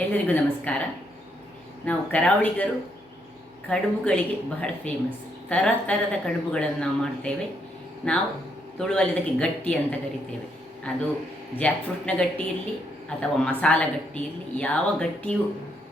ಎಲ್ಲರಿಗೂ ನಮಸ್ಕಾರ. ನಾವು ಕರಾವಳಿಗರು ಕಡುಬುಗಳಿಗೆ ಬಹಳ ಫೇಮಸ್. ಥರದ ಕಡುಬುಗಳನ್ನು ನಾವು ಮಾಡ್ತೇವೆ. ನಾವು ತುಳುವಲ್ಲಿ ಇದಕ್ಕೆ ಗಟ್ಟಿ ಅಂತ ಕರಿತೇವೆ. ಅದು ಜಾಕ್ ಫ್ರೂಟ್ನ ಗಟ್ಟಿ ಇರಲಿ ಅಥವಾ ಮಸಾಲ ಗಟ್ಟಿ ಇರಲಿ, ಯಾವ ಗಟ್ಟಿಯೂ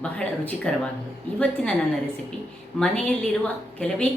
ಬಹಳ ರುಚಿಕರವಾಗುವುದು. ಇವತ್ತಿನ ನನ್ನ ರೆಸಿಪಿ ಮನೆಯಲ್ಲಿರುವ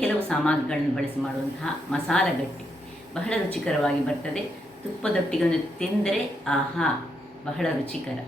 ಕೆಲವು ಸಾಮಗ್ರಿಗಳನ್ನು ಬಳಸಿ ಮಾಡುವಂತಹ ಮಸಾಲ ಗಟ್ಟಿ ಬಹಳ ರುಚಿಕರವಾಗಿ ಬರ್ತದೆ. ತುಪ್ಪದೊಟ್ಟಿಗೊಂದು ತಿಂದರೆ ಆಹಾ, ಬಹಳ ರುಚಿಕರ.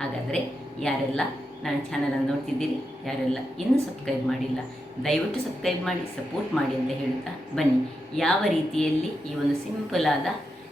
ಹಾಗಾದರೆ ಯಾರೆಲ್ಲ ನನ್ನ ಚಾನಲನ್ನು ನೋಡ್ತಿದ್ದೀರಿ, ಯಾರೆಲ್ಲ ಇನ್ನೂ ಸಬ್ಸ್ಕ್ರೈಬ್ ಮಾಡಿಲ್ಲ, ದಯವಿಟ್ಟು ಸಬ್ಸ್ಕ್ರೈಬ್ ಮಾಡಿ, ಸಪೋರ್ಟ್ ಮಾಡಿ ಅಂತ ಹೇಳುತ್ತಾ ಬನ್ನಿ ಯಾವ ರೀತಿಯಲ್ಲಿ ಈ ಒಂದು ಸಿಂಪಲ್ ಆದ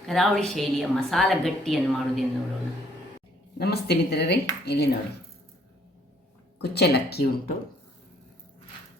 ಕರಾವಳಿ ಶೈಲಿಯ ಮಸಾಲ ಗಟ್ಟಿಯನ್ನು ಮಾಡುವುದೆಂದು ನೋಡೋಣ. ನಮಸ್ತೆ ಮಿತ್ರರೇ, ಇಲ್ಲಿ ನೋಡಿ ಕುಚ್ಚಲಕ್ಕಿ ಉಂಟು.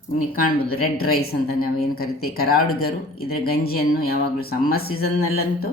ನಿಮಗೆ ಕಾಣ್ಬೋದು, ರೆಡ್ ರೈಸ್ ಅಂತ ನಾವೇನು ಕರಿತೇವೆ. ಕರಾವಳಿಗರು ಇದರ ಗಂಜಿಯನ್ನು ಯಾವಾಗಲೂ ಸಮ್ಮರ್ ಸೀಸನ್ನಲ್ಲಂತೂ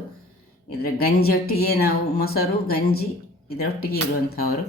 ಇದರ ಗಂಜಿಯೊಟ್ಟಿಗೆ ನಾವು ಮೊಸರು ಗಂಜಿ ಇದರೊಟ್ಟಿಗೆ ಇರುವಂಥವರು.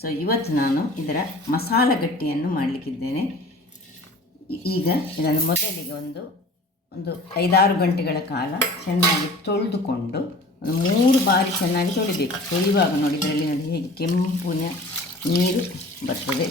ಸೊ ಇವತ್ತು ನಾನು ಇದರ ಮಸಾಲ ಗಟ್ಟಿಯನ್ನು ಮಾಡಲಿಕ್ಕಿದ್ದೇನೆ. ಈಗ ಇದನ್ನು ಮೊದಲಿಗೆ ಒಂದು 5-6 ಗಂಟೆಗಳ ಕಾಲ ಚೆನ್ನಾಗಿ ತೊಳೆದುಕೊಂಡು ಒಂದು 3 ಬಾರಿ ಚೆನ್ನಾಗಿ ತೊಳಿಬೇಕು. ತೊಳೆಯುವಾಗ ನೋಡಿ, ಇದರಲ್ಲಿ ನೋಡಿ ಹೇಗೆ ಕೆಂಪುನ ನೀರು ಬರ್ತದೆ.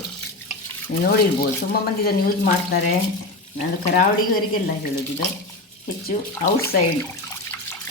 ನೀವು ನೋಡಿರ್ಬೋದು, ತುಂಬ ಮಂದಿ ಇದನ್ನು ಯೂಸ್ ಮಾಡ್ತಾರೆ. ನಾನು ಕರಾವಳಿಗರಿಗೆಲ್ಲ ಹೇಳೋದಿದೆ, ಹೆಚ್ಚು ಔಟ್ಸೈಡ್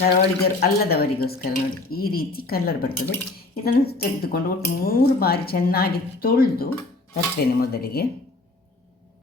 ಕರಾವಳಿಗರು ಅಲ್ಲದವರಿಗೋಸ್ಕರ. ನೋಡಿ ಈ ರೀತಿ ಕಲರ್ ಬರ್ತದೆ. ಇದನ್ನು ತೆಗೆದುಕೊಂಡು ಒಟ್ಟು 3 ಬಾರಿ ಚೆನ್ನಾಗಿ ತೊಳೆದು ತರ್ತೇನೆ. ಮೊದಲಿಗೆ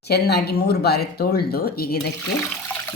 ಚೆನ್ನಾಗಿ 3 ಬಾರಿ ತೊಳೆದು ಈಗ ಇದಕ್ಕೆ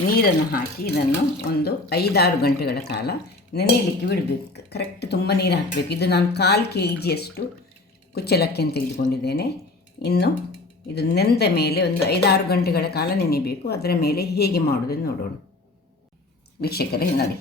ನೀರನ್ನು ಹಾಕಿ ಇದನ್ನು ಒಂದು 5-6 ಗಂಟೆಗಳ ಕಾಲ ನೆನೆಯಲಿಕ್ಕೆ ಬಿಡಬೇಕು. ಕರೆಕ್ಟ್ ತುಂಬ ನೀರು ಹಾಕಬೇಕು. ಇದು ನಾನು 1/4 kg ಕುಚ್ಚಲಕ್ಕಿಯನ್ನು ತೆಗೆದುಕೊಂಡಿದ್ದೇನೆ. ಇನ್ನು ಇದು ನೆಂದ ಮೇಲೆ ಒಂದು 5-6 ಗಂಟೆಗಳ ಕಾಲ ನೆನೆಯಬೇಕು. ಅದರ ಮೇಲೆ ಹೇಗೆ ಮಾಡೋದನ್ನು ನೋಡೋಣ. ವೀಕ್ಷಕರೇ ನೋಡಿ,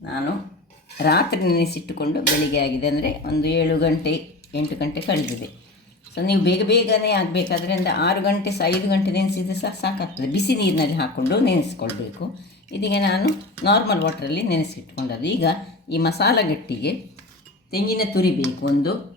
ನಾನು ರಾತ್ರಿ ನೆನೆಸಿಟ್ಟುಕೊಂಡು ಬೆಳಿಗ್ಗೆ ಆಗಿದೆ, ಅಂದರೆ ಒಂದು 7-8 ಗಂಟೆ ಕಳೆದಿದೆ. ಸೊ ನೀವು ಬೇಗನೆ ಆಗಬೇಕಾದ್ರೆ ಅಂದರೆ 6 ಗಂಟೆ 5 ಗಂಟೆ ನೆನೆಸಿದರೆ ಸಾಕಾಗ್ತದೆ. ಬಿಸಿ ನೀರಿನಲ್ಲಿ ಹಾಕ್ಕೊಂಡು ನೆನೆಸ್ಕೊಳ್ಬೇಕು. ಇದೀಗ ನಾನು ನಾರ್ಮಲ್ ವಾಟ್ರಲ್ಲಿ ನೆನೆಸಿಟ್ಕೊಂಡದ್ದು. ಈಗ ಈ ಮಸಾಲ ಗಟ್ಟಿಗೆ ತೆಂಗಿನ ತುರಿ ಬೇಕು.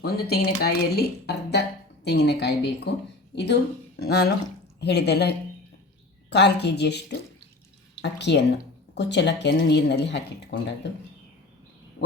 ಒಂದು ತೆಂಗಿನಕಾಯಿಯಲ್ಲಿ ಅರ್ಧ ತೆಂಗಿನಕಾಯಿ ಬೇಕು. ಇದು ನಾನು ಹೇಳಿದೆಲ್ಲ 1/4 kg ಅಕ್ಕಿಯನ್ನು, ಕುಚ್ಚಲಕ್ಕಿಯನ್ನು ನೀರಿನಲ್ಲಿ ಹಾಕಿಟ್ಕೊಂಡದ್ದು.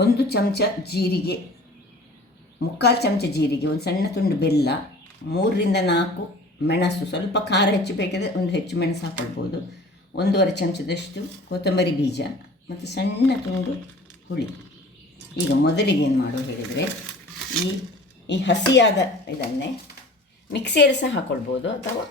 1 ಚಮಚ ಜೀರಿಗೆ, 3/4 ಚಮಚ ಜೀರಿಗೆ, ಒಂದು ಸಣ್ಣ ತುಂಡು ಬೆಲ್ಲ, 3-4 ಮೆಣಸು. ಸ್ವಲ್ಪ ಖಾರ ಹೆಚ್ಚು ಬೇಕಾದರೆ ಒಂದು ಹೆಚ್ಚು ಮೆಣಸು ಹಾಕ್ಕೊಳ್ಬೋದು. 1/2 ಚಮಚದಷ್ಟು ಕೊತ್ತಂಬರಿ ಬೀಜ ಮತ್ತು ಸಣ್ಣ ತುಂಡು ಹುಳಿ. ಈಗ ಮೊದಲಿಗೆ ಏನು ಮಾಡೋದು ಹೇಳಿದರೆ, ಈ ಹಸಿಯಾದ ಇದನ್ನೇ ಮಿಕ್ಸಿಯಲ್ಲಿ ಸಹ ಹಾಕ್ಕೊಳ್ಬೋದು ಅಥವಾ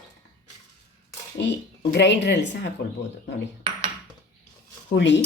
ಈ ಗ್ರೈಂಡ್ರಲ್ಲಿ ಸಹ ಹಾಕ್ಕೊಳ್ಬೋದು. ನೋಡಿ, ಹುಳಿ,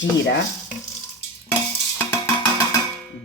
ಜೀರ,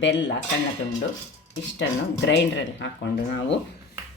ಬೆಲ್ಲ ಸಣ್ಣ ತುಂಡು, ಇಷ್ಟನ್ನು ಗ್ರೈಂಡ್ರಲ್ಲಿ ಹಾಕ್ಕೊಂಡು ನಾವು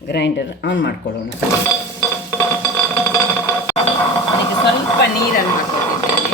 ಗ್ರೈಂಡರ್ ಆನ್ ಮಾಡ್ಕೊಳ್ಳೋಣ. ಅದಕ್ಕೆ ಸ್ವಲ್ಪ ನೀರನ್ನು ಹಾಕ್ಕೊಳ್ತಿದ್ದೇನೆ.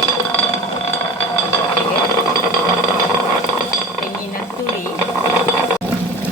ತೆಂಗಿನ ತುರಿ,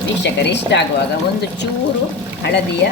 ವೀಕ್ಷಕರು ಇಷ್ಟ ಆಗುವಾಗ ಒಂದು ಚೂರು ಹಳದಿಯ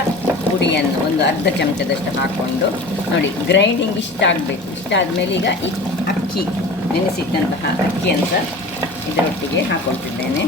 ಪುಡಿಯನ್ನು ಒಂದು ಅರ್ಧ ಚಮಚದಷ್ಟು ಹಾಕ್ಕೊಂಡು ನೋಡಿ, ಗ್ರೈಂಡಿಂಗ್ ಇಷ್ಟ ಆಗಬೇಕು. ಇಷ್ಟ ಆದಮೇಲೆ ಈಗ ಈ ಅಕ್ಕಿ, ನೆನೆಸಿಟ್ಟಂತಹ ಅಕ್ಕಿ ಅಂತ ಇದರೊಟ್ಟಿಗೆ ಹಾಕ್ಕೊಳ್ತಿದ್ದೇನೆ.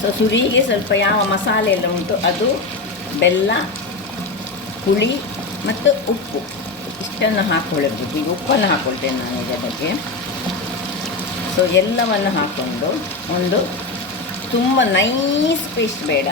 ಸೊ ತುರಿಗೆ ಸ್ವಲ್ಪ ಯಾವ ಮಸಾಲೆ ಎಲ್ಲ ಉಂಟು ಅದು, ಬೆಲ್ಲ, ಹುಳಿ ಮತ್ತು ಉಪ್ಪು ಇಷ್ಟನ್ನು ಹಾಕ್ಕೊಳ್ಳಬೇಕು. ಈಗ ಉಪ್ಪನ್ನು ಹಾಕ್ಕೊಳ್ತೇನೆ ನಾನು ಇದಕ್ಕೆ. ಸೊ ಎಲ್ಲವನ್ನು ಹಾಕ್ಕೊಂಡು ಒಂದು ತುಂಬ ನೈಸ್ ಪೇಸ್ಟ್ ಬೇಡ,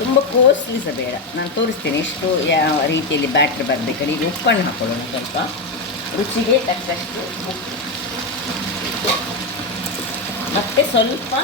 ತುಂಬ ಕೋಸ್ಟ್ಲಿ ಸಹ ಬೇಡ. ನಾನು ತೋರಿಸ್ತೇನೆ ಎಷ್ಟು ಯಾವ ರೀತಿಯಲ್ಲಿ ಬ್ಯಾಟ್ರ್ ಬರಬೇಕಲ್ಲ. ಈಗ ಉಪ್ಪನ್ನು ಹಾಕ್ಕೊಳ್ಳೋಣ, ಸ್ವಲ್ಪ ರುಚಿಗೆ ತಕ್ಕಷ್ಟು ಉಪ್ಪು ಮತ್ತು ಸ್ವಲ್ಪ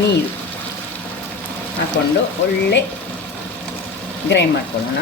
ನೀರು ಹಾಕ್ಕೊಂಡು ಒಳ್ಳೆ ಗ್ರೈಂಡ್ ಮಾಡ್ಕೊಳ್ಳೋಣ.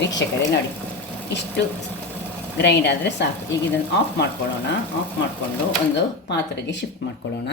ವೀಕ್ಷಕರೇ ನೋಡಿ, ಇಷ್ಟು ಗ್ರೈಂಡ್ ಆದರೆ ಸಾಕು. ಈಗ ಇದನ್ನು ಆಫ್ ಮಾಡ್ಕೊಳ್ಳೋಣ. ಆಫ್ ಮಾಡಿಕೊಂಡು ಒಂದು ಪಾತ್ರೆಗೆ ಶಿಫ್ಟ್ ಮಾಡ್ಕೊಳ್ಳೋಣ.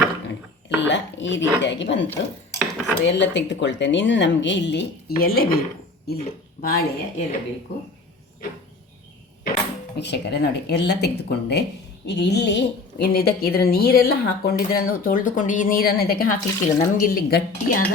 ನೋಡಿ, ಎಲ್ಲ ಈ ರೀತಿಯಾಗಿ ಬಂತು. ಸೊ ಎಲ್ಲ ತೆಗೆದುಕೊಳ್ತೇನೆ. ಇನ್ನು ನಮಗೆ ಇಲ್ಲಿ ಎಲೆ ಬೇಕು, ಇಲ್ಲಿ ಬಾಳೆಯ ಎಲೆ ಬೇಕು. ವೀಕ್ಷಕರೇ ನೋಡಿ, ಎಲ್ಲ ತೆಗೆದುಕೊಂಡೆ. ಈಗ ಇಲ್ಲಿ ಇನ್ನು ಇದಕ್ಕೆ ಇದರ ನೀರೆಲ್ಲ ಹಾಕ್ಕೊಂಡು ಇದನ್ನು ತೊಳೆದುಕೊಂಡು ಈ ನೀರನ್ನು ಇದಕ್ಕೆ ಹಾಕಲಿಕ್ಕಿಲ್ಲ. ನಮಗೆ ಇಲ್ಲಿ ಗಟ್ಟಿಯಾದ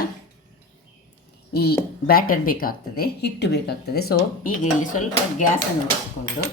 ಈ ಬ್ಯಾಟರ್ ಬೇಕಾಗ್ತದೆ, ಹಿಟ್ಟು ಬೇಕಾಗ್ತದೆ. ಸೊ ಈಗ ಇಲ್ಲಿ ಸ್ವಲ್ಪ ಗ್ಯಾಸನ್ನು ಉರಿಸಿಕೊಂಡು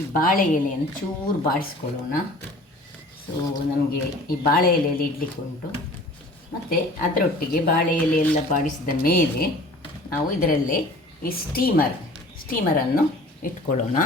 ಈ ಬಾಳೆ ಎಲೆಯನ್ನು ಚೂರು ಬಾಡಿಸ್ಕೊಳ್ಳೋಣ. ಸೊ ನಮಗೆ ಈ ಬಾಳೆ ಎಲೆಯಲ್ಲಿ ಇಡ್ಲಿಕ್ಕೆ ಉಂಟು. ಮತ್ತು ಅದರೊಟ್ಟಿಗೆ ಬಾಳೆ ಎಲೆ ಎಲ್ಲ ಬಾಡಿಸಿದ ಮೇಲೆ ನಾವು ಇದರಲ್ಲೇ ಈ ಸ್ಟೀಮರನ್ನು ಇಟ್ಕೊಳ್ಳೋಣ.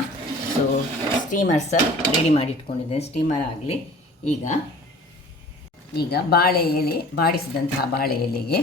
ಸೊ ಸ್ಟೀಮರ್ ಸಹ ರೆಡಿ ಮಾಡಿ ಇಟ್ಕೊಂಡಿದ್ದೇನೆ. ಸ್ಟೀಮರ್ ಆಗಲಿ. ಈಗ ಈಗ ಬಾಳೆ ಎಲೆ, ಬಾಡಿಸಿದಂತಹ ಬಾಳೆ ಎಲೆಗೆ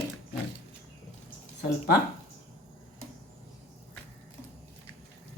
ಸ್ವಲ್ಪ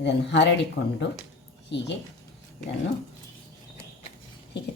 ಇದನ್ನು ಹರಡಿಕೊಂಡು ಹೀಗೆ ಇದನ್ನು ಹೀಗೆ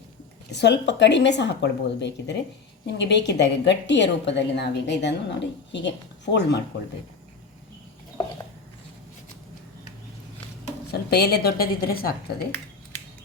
ಸ್ವಲ್ಪ ಕಡಿಮೆ ಸಹ ಹಾಕ್ಕೊಳ್ಬೋದು ಬೇಕಿದ್ದರೆ. ನಿಮಗೆ ಬೇಕಿದ್ದಾಗ ಗಟ್ಟಿಯ ರೂಪದಲ್ಲಿ ನಾವೀಗ ಇದನ್ನು ನೋಡಿ ಹೀಗೆ ಫೋಲ್ಡ್ ಮಾಡಿಕೊಳ್ಬೇಕು. ಸ್ವಲ್ಪ ಎಲೆ ದೊಡ್ಡದಿದ್ದರೆ ಸಾಕ್ತದೆ.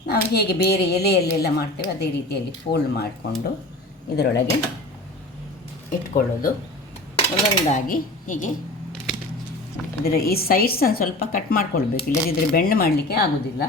ನಾವು ಹೇಗೆ ಬೇರೆ ಎಲೆಯಲ್ಲೆಲ್ಲ ಮಾಡ್ತೇವೆ ಅದೇ ರೀತಿಯಲ್ಲಿ ಫೋಲ್ಡ್ ಮಾಡಿಕೊಂಡು ಇದರೊಳಗೆ ಇಟ್ಕೊಳ್ಳೋದು. ಒಂದೊಂದಾಗಿ ಹೀಗೆ ಇದರ ಈ ಸೈಡ್ಸನ್ನು ಸ್ವಲ್ಪ ಕಟ್ ಮಾಡ್ಕೊಳ್ಬೇಕು, ಇಲ್ಲದಿದ್ದರೆ ಬೆಂಡ್ ಮಾಡಲಿಕ್ಕೆ ಆಗೋದಿಲ್ಲ.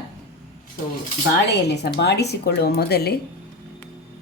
ಸೊ ಬಾಳೆ ಎಲೆ ಸಹ ಬಾಡಿಸಿಕೊಳ್ಳುವ ಮೊದಲೇ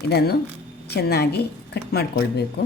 ಇದನ್ನು ಚೆನ್ನಾಗಿ ಕಟ್ ಮಾಡಿಕೊಳ್ಬೇಕು,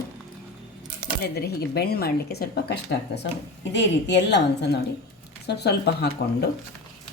ಇಲ್ಲದಿದ್ದರೆ ಹೀಗೆ ಬೆಂಡ್ ಮಾಡಲಿಕ್ಕೆ ಸ್ವಲ್ಪ ಕಷ್ಟ ಆಗ್ತದೆ. ಸೊ ಇದೇ ರೀತಿ ಎಲ್ಲವನ್ನು ಸಹ ನೋಡಿ ಸ್ವಲ್ಪ ಸ್ವಲ್ಪ ಹಾಕ್ಕೊಂಡು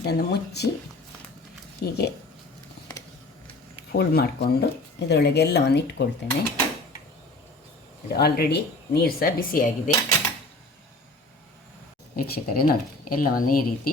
ಇದನ್ನು ಮುಚ್ಚಿ ಹೀಗೆ ಫೋಲ್ಡ್ ಮಾಡಿಕೊಂಡು ಇದರೊಳಗೆ ಎಲ್ಲವನ್ನು ಇಟ್ಕೊಳ್ತೇನೆ. ಇದು ಆಲ್ರೆಡಿ ನೀರು ಸಹ ಬಿಸಿಯಾಗಿದೆ. ವೀಕ್ಷಕರೇ ನೋಡಿ, ಎಲ್ಲವನ್ನು ಈ ರೀತಿ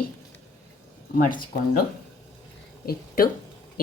ಮಡಿಚಿಕೊಂಡು ಇಟ್ಟು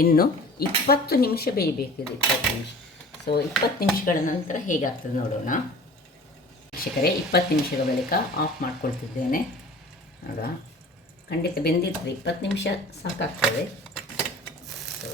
ಇನ್ನು 20 ನಿಮಿಷ ಬೇಯಬೇಕಿದೆ. 20 ನಿಮಿಷ. ಸೊ 20 ನಿಮಿಷಗಳ ನಂತರ ಹೇಗಾಗ್ತದೆ ನೋಡೋಣ. ವೀಕ್ಷಕರೇ, 20 ನಿಮಿಷದ ಬಳಿಕ ಆಫ್ ಮಾಡ್ಕೊಳ್ತಿದ್ದೇನೆ. ನೋಡುವ, ಖಂಡಿತ ಬೆಂದಿರ್ತದೆ. 20 ನಿಮಿಷ ಸಾಕಾಗ್ತದೆ. ಸೊ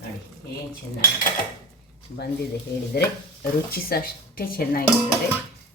ನೋಡಿ ಏನು ಚೆನ್ನಾಗಿ ಬಂದಿದೆ ಹೇಳಿದರೆ, ರುಚಿ ಸಹ ಅಷ್ಟೇ ಚೆನ್ನಾಗಿರ್ತದೆ.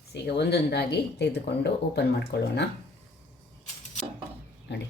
ಸೊ ಈಗ ಒಂದೊಂದಾಗಿ ತೆಗೆದುಕೊಂಡು ಓಪನ್ ಮಾಡ್ಕೊಳ್ಳೋಣ. ನೋಡಿ,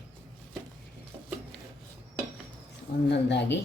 ಒಂದೊಂದಾಗಿ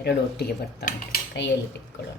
ಎರಡು ಒಟ್ಟಿಗೆ ಬರ್ತಾ ಉಂಟು. ಕೈಯಲ್ಲಿ ತೆಗೆದುಕೊಳ್ಳೋಣ.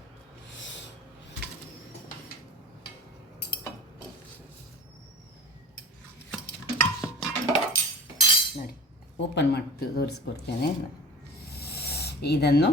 ನೋಡಿ, ಓಪನ್ ಮಾಡಿ ತೋರಿಸ್ಕೊಡ್ತೇನೆ. ಇದನ್ನು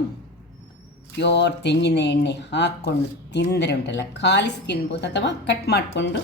ಪ್ಯೂರ್ ತೆಂಗಿನ ಎಣ್ಣೆ ಹಾಕ್ಕೊಂಡು ತಿಂದರೆ ಉಂಟಲ್ಲ, ಕಾಲಿಸಿ ತಿನ್ಬೋದು ಅಥವಾ ಕಟ್ ಮಾಡಿಕೊಂಡು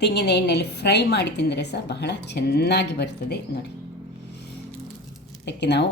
ತೆಂಗಿನ ಎಣ್ಣೆಯಲ್ಲಿ ಫ್ರೈ ಮಾಡಿ ತಿಂದರೆ ಸಹ ಬಹಳ ಚೆನ್ನಾಗಿ ಬರ್ತದೆ. ನೋಡಿ, ಅದಕ್ಕೆ ನಾವು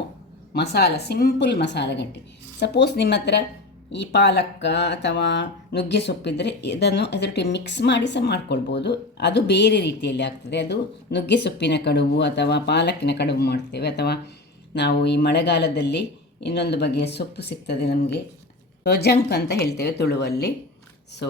ಮಸಾಲ, ಸಿಂಪಲ್ ಮಸಾಲ ಗಟ್ಟಿ. ಸಪೋಸ್ ನಿಮ್ಮ ಹತ್ರ ಈ ಪಾಲಕ್ಕ ಅಥವಾ ನುಗ್ಗೆ ಸೊಪ್ಪಿದ್ದರೆ ಇದನ್ನು ಅದರೊಟ್ಟಿಗೆ ಮಿಕ್ಸ್ ಮಾಡಿ ಸಹ ಮಾಡ್ಕೊಳ್ಬೋದು. ಅದು ಬೇರೆ ರೀತಿಯಲ್ಲಿ ಆಗ್ತದೆ. ಅದು ನುಗ್ಗೆ ಸೊಪ್ಪಿನ ಕಡುಬು ಅಥವಾ ಪಾಲಕ್ಕಿನ ಕಡುಬು ಮಾಡ್ತೇವೆ. ಅಥವಾ ನಾವು ಈ ಮಳೆಗಾಲದಲ್ಲಿ ಇನ್ನೊಂದು ಬಗೆಯ ಸೊಪ್ಪು ಸಿಗ್ತದೆ ನಮಗೆ, ರೊಜಂಕ್ ಅಂತ ಹೇಳ್ತೇವೆ ತುಳುವಲ್ಲಿ. ಸೊ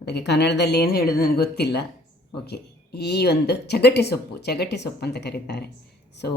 ಅದಕ್ಕೆ ಕನ್ನಡದಲ್ಲಿ ಏನು ಹೇಳೋದು ನನಗೆ ಗೊತ್ತಿಲ್ಲ. ಓಕೆ, ಈ ಒಂದು ಚಗಟೆ ಸೊಪ್ಪು ಅಂತ ಕರೀತಾರೆ. ಸೊ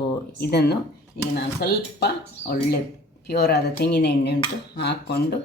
ಇದನ್ನು ಈಗ ನಾನು ಸ್ವಲ್ಪ ಒಳ್ಳೆ ಪ್ಯೂರ್ ಆದ ತೆಂಗಿನ ಎಣ್ಣೆ ಉಂಟು ಹಾಕ್ಕೊಂಡು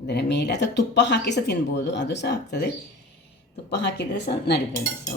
ಇದರ ಮೇಲೆ, ಅಥವಾ ತುಪ್ಪ ಹಾಕಿ ಸಹ ತಿನ್ಬೋದು, ಅದು ಸಹ ಆಗ್ತದೆ. ತುಪ್ಪ ಹಾಕಿದರೆ ಸಹ ನಡೀತದೆ. ಸೊ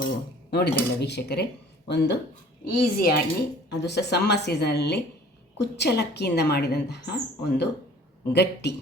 ನೋಡಿದ್ರಲ್ಲ ವೀಕ್ಷಕರೇ, ಒಂದು ಈಸಿಯಾಗಿ, ಅದು ಸಹ ಸಮ್ಮರ್ ಸೀಸನಲ್ಲಿ ಕುಚ್ಚಲಕ್ಕಿಯಿಂದ ಮಾಡಿದಂತಹ ಒಂದು ಗಟ್ಟಿ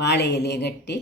ಬಾಳೆ ಎಲೆಯ ಗಟ್ಟಿ,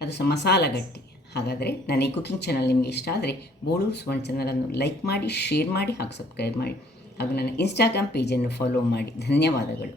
ಅದು ಸಹ ಮಸಾಲ ಗಟ್ಟಿ. ಹಾಗಾದರೆ ನನ್ನ ಈ ಕುಕಿಂಗ್ ಚಾನಲ್ ನಿಮಗೆ ಇಷ್ಟ ಆದರೆ ಬೋಳು ಸುವರ್ಣ ಚಾನಲನ್ನು ಲೈಕ್ ಮಾಡಿ, ಶೇರ್ ಮಾಡಿ ಹಾಗೂ ಸಬ್ಸ್ಕ್ರೈಬ್ ಮಾಡಿ, ಹಾಗೂ ನನ್ನ ಇನ್ಸ್ಟಾಗ್ರಾಮ್ ಪೇಜನ್ನು ಫಾಲೋ ಮಾಡಿ. ಧನ್ಯವಾದಗಳು.